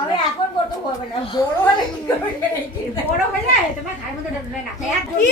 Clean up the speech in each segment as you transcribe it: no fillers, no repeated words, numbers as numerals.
আমি এখন করতে হবে না, বড় হলে কি করবে? বড় হয়ে যায় তোমার ঘরের মধ্যে ঢুকবে না। কি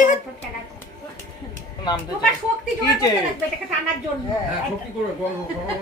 নাম তো তোমার শক্তি জোগাড় করতে লাগবে এটাকে টানার জন্য। হ্যাঁ শক্তি করে বল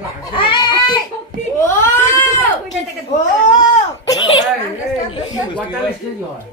না শক্তি ও ওইটা থেকে ও ওয়াটার স্টেজ হয়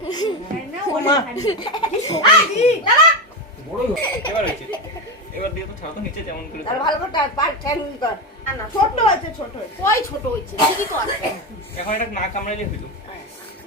না ওমা কি শক্তি বড় এবার হয়েছে। এবার দিয়ে তো ছাড়ো তো নিচে যেমন করে আর ভালো করে পার ট্যানিং কর। না ছোট হয়েছে, ছোট হয়েছে। কই ছোট হইছে কি কর এখন এটা না কামড়াইলে হইলো।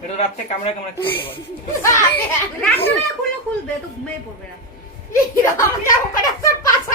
এটা রাতে কামড়া কামড়া খেতে পারো। রাতে খুলে খুলবে তো ঘুমিয়ে পড়বে না। আমরা ওখানে সব পাছা।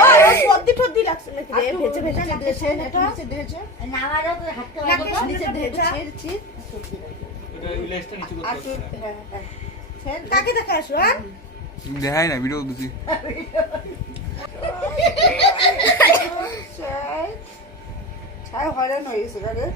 ও সর্দি ঠর্দি লাগছে নাকি রে? ভেজে ভেজে দিয়েছে এটা নিচে দিয়েছে। নামারও তো হাঁটতে হবে না, নিচে দিয়েছে। এটা লেজটা নিচে করতে হবে। হ্যাঁ হ্যাঁ। কাকে দেখা আসো হ্যাঁ? দেখাই না ভিডিও দিছি ছায় হয়রান হয়ে গেছে রে।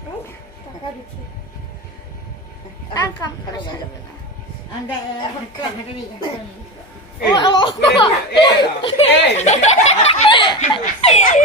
টাকা দিচ্ছি। এই, এই,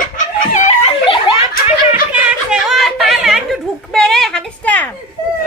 একটু ঢুকবে রে হাগিসটা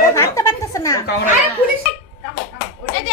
ও হাঁটতে পারতেছে না। কামড়া। পুলিশ এটা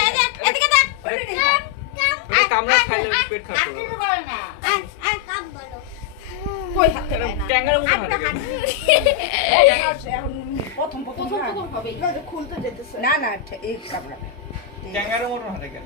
কামড়া খাইলে পেট খারাপ হবে। কই হাঁটতে এটা পারে না। ট্যাঙ্গারের মতো হাঁটে কেন? প্রথম হবে খুলতে যেতেছে না না এই কামড়া ট্যাঙ্গারের মতো হাঁটে কেন?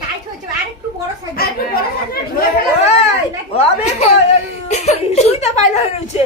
টাইট হয়েছে আরেকটু বড় সাইজ একটু বড় সাইজ হবে শুইতে পাইলে হইছে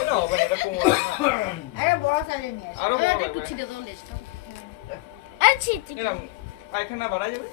এটা হবে না, এটা কোমর না। আরে বড় সাইজ নিয়ে আরো বড় একটু হবে। ছিটে দাও লেজটা। এরম পায়খানা বাড়া যাবে?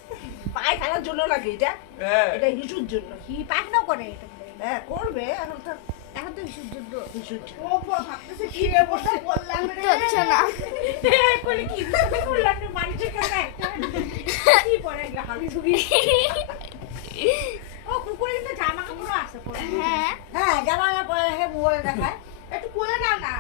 পায়ে খাওয়ার জন্য লাগে এটা হ্যাঁ। এটা হিসুর জন্য কি পাখনাও করে এটা হ্যাঁ করবে এখন তো এখন তো বিশুদ্ধ হিসুর জন্য ও ভাবতেছে কি রে বসে বললাম রে বলে কি বললাম না মানুষের কাছে একটা কি পরে গেল হাবি সুগি ও কুকুরে কিন্তু জামা কাপড় আছে পরে হ্যাঁ জামা না পরে রেখে মোবাইল দেখায় একটু কোলে নাও না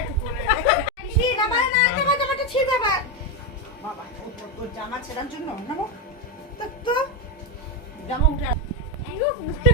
একটু করে ছি না মানে না জামাটা ছিঁড়ে বা বাবা তোর জামা ছেড়ার জন্য না তো জামা উঠে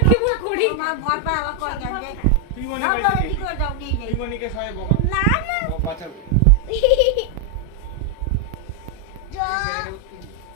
কি বল করি মা ভর পা আবার কল যাবে তুই মনে না করিস কি করে দাও নিয়ে যাই তুই মনিকে সবাই বকা না না বাঁচাবে।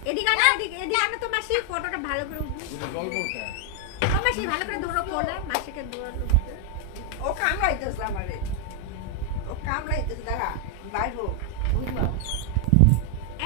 এদিকে না এদিকে আনো তো মাসি ফটোটা ভালো করে উঠবে জল বলতে ও মাসি ভালো করে ধরো কোলে মাসিকে ধরো ও কামড়াইতেছে আমারে ও কামড়াইতেছে দাঁড়া বাইরো বুঝবা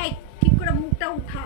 এই ঠিক করে মুখটা উঠা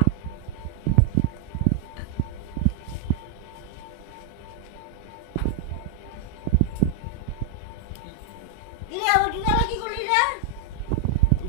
ইলে আবার কি করলি রে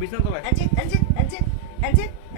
বিছানা তো ভাই।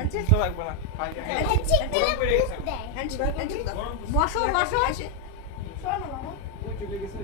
আনজি তো রাখবে না। খাই যা। গরম করে গেছে। গরম বসো বসো ওই চলে গেছে।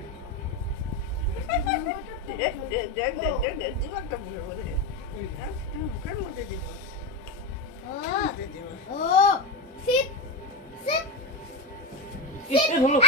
এ হলো।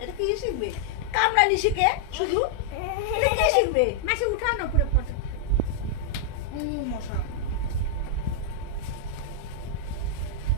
এটা কি শিখবে কামড়ানি শিখে শুধু এটা কি শিখবে মাসি উঠাও না পুরো ফটো মশা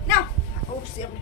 নাও উঠছি আমি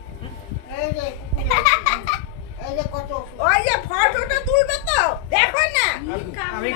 ওই যে ফটোটা তুলবে তো দেখো না আমি খাই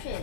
নাই।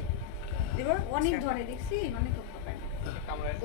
দিব অনেক ধরে দেখছি অনেক হবে না কামড়ায়।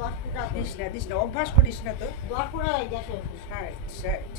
দিস না অভ্যাস করিস না তো সাইড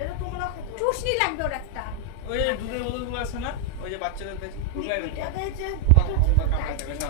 এটা তোমরা চুষনি লাগবে ওর একটা ওই যে দুধের বোতলগুলো আছে না? ওই যে বাচ্চাদের দেয়। ওগুলাই দেয়। এটা দিয়েছে কামড়ায় দেবে না।